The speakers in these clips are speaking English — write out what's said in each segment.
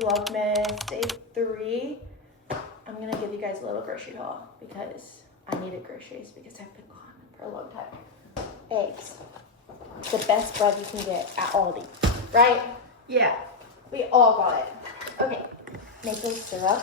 vlogmas day 3. I'm gonna give you guys a little grocery haul because I needed groceries because I've been gone for a long time. Eggs, the best bread you can get at Aldi, right? Yeah, we all got it. Okay, maple syrup,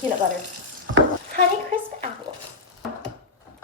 peanut butter, Honey Crisp apple,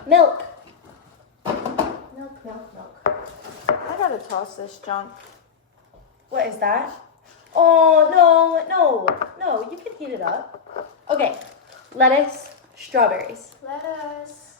milk. I gotta toss this junk. What is that? Oh, no, you can heat it up. Okay, lettuce, strawberries. Lettuce.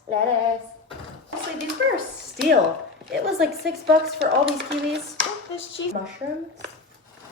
Honestly, these were a steal. It was like $6 for all these kiwis. This cheese. Mushrooms.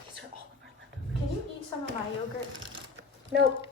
These are all of our leftovers. Can you eat some of my yogurt? Nope.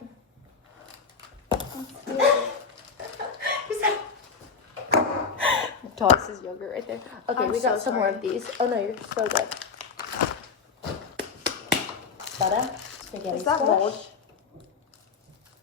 Toss his yogurt right there. Okay, we got some more of these. Oh no, you're so good. Feta, spaghetti Is that squash. mold?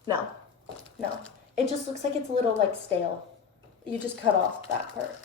No. It just looks like it's a little like stale. You just cut off that part.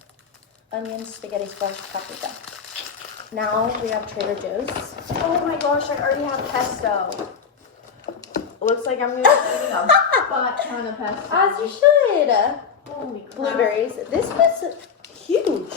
Onions, spaghetti squash, paprika. Now we have Trader Joe's. Oh my gosh, I already have pesto. Looks like I'm gonna be eating a butt ton of pesto. As you should. Holy crap. Blueberries. This was huge.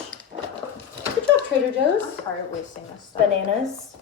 Good job, Trader Joe's. I'm tired of wasting this stuff. Bananas,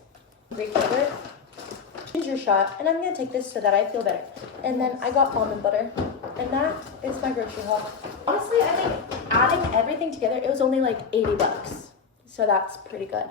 Greek yogurt, ginger shot, and I'm gonna take this so that I feel better. And then I got almond butter, and that is my grocery haul. Honestly, I think adding everything together, it was only like $80, so that's pretty good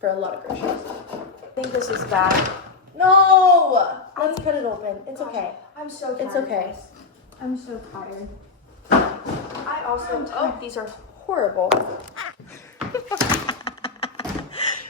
for a lot of groceries. I think this is bad. No, let's cut it open. It's okay. I'm so tired. It's okay. Guys. I'm so tired. I also. Oh, these are Horrible.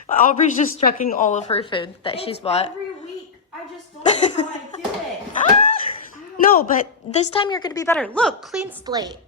Aubrey's just chucking all of her food that she's bought. every week. I just don't know how I do it. No, but this time you're gonna be better. Look, clean slate.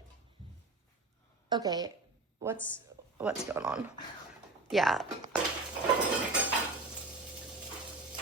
Okay, what's going on? Yeah.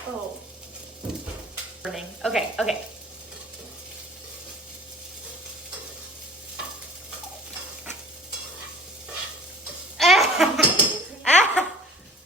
Oh. Burning. Okay.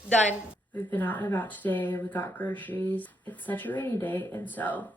Done. We've been out and about today. We got groceries. It's such a rainy day, and so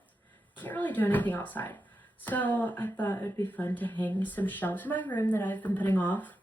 can't really do anything outside. So I thought it would be fun to hang some shelves in my room that I've been putting off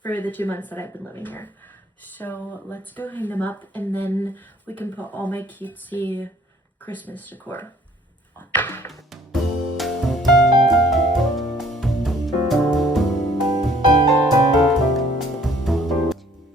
for the 2 months that I've been living here. So let's go hang them up, and then we can put all my cutesy Christmas decor on. I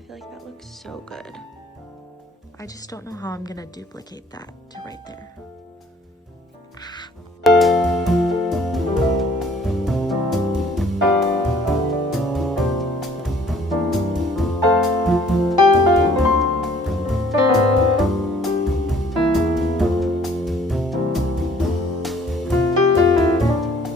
feel like that looks so good. I just don't know how I'm gonna duplicate that to right there.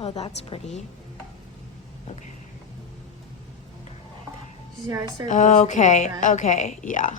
Oh, that's pretty. Okay. Yeah, I started. Okay, yeah.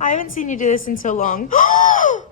I haven't seen you do this in so long. Oh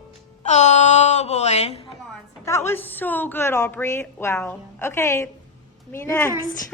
boy. Come on. That was so good, Aubrey. Wow. Okay, me next.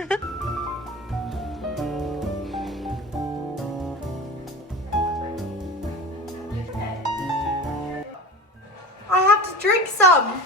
I have to drink some.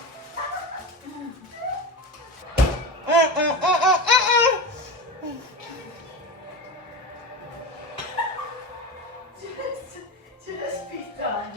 Just be done.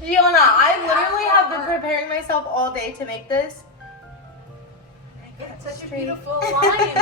Gianna, I literally have been preparing myself all day to make this. It's such a beautiful line.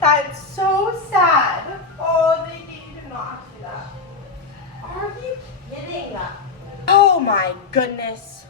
That's so sad. Oh, they need to not do that. Are you kidding? Oh my goodness.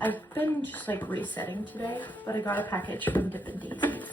I've been just like resetting today, but I got a package from Dippin' Daisies.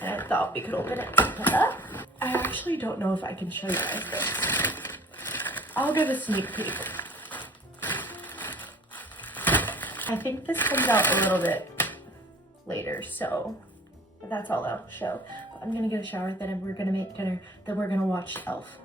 And I thought we could open it together. I actually don't know if I can show you guys this. I'll give a sneak peek. I think this comes out a little bit later, so that's all I'll show. But I'm gonna get a shower, then we're gonna make dinner, then we're gonna watch Elf.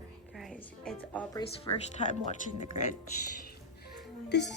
Alright guys, it's Aubrey's first time watching The Grinch. This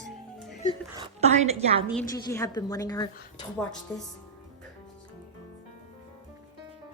is fine. Yeah, me and Gigi have been wanting her to watch this.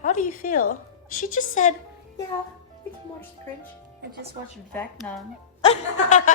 How do you feel? She just said, yeah, we can watch The Grinch. I just watched Vecna.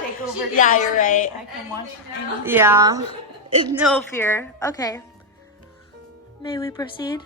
Take over. Yeah, you're right. I can watch anything. Yeah. No fear. Okay. May we proceed?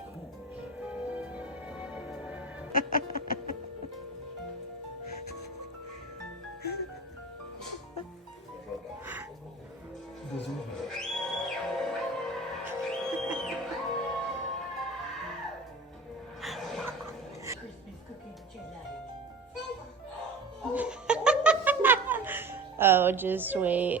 Oh, just wait.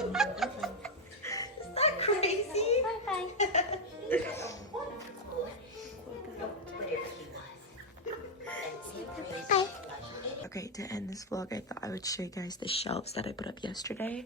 Is that crazy? Okay, to end this vlog, I thought I would show you guys the shelves that I put up yesterday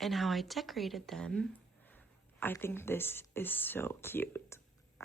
and how I decorated them. I think this is so cute.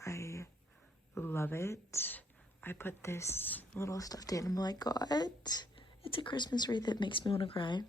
I love it. I put this little stuffed animal I got. It's a Christmas wreath that makes me want to cry.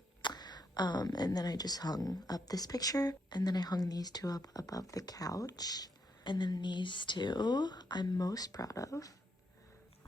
And then I just hung up this picture, and then I hung these two up above the couch. And then these two I'm most proud of.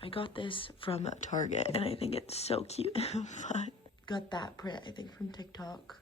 I got this from Target, and I think it's so cute and fun. Got that print, I think, from TikTok.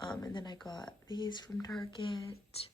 And then I got these from Target,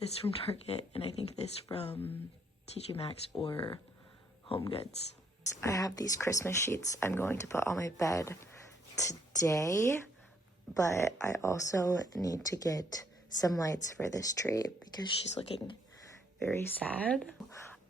this from Target, and I think this from TJ Maxx or Home Goods. I have these Christmas sheets I'm going to put on my bed today, but I also need to get some lights for this tree because she's looking very sad.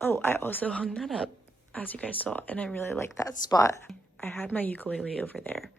Oh, I also hung that up, as you guys saw, and I really like that spot. I had my ukulele over there,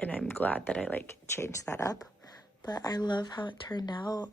and I'm glad that I changed that up, but I love how it turned out.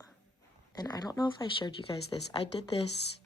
And I don't know if I showed you guys this. I did this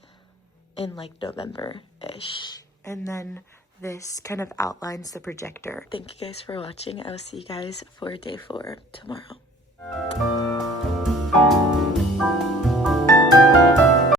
in November-ish, and then this kind of outlines the projector. Thank you guys for watching. I will see you guys for day 4 tomorrow.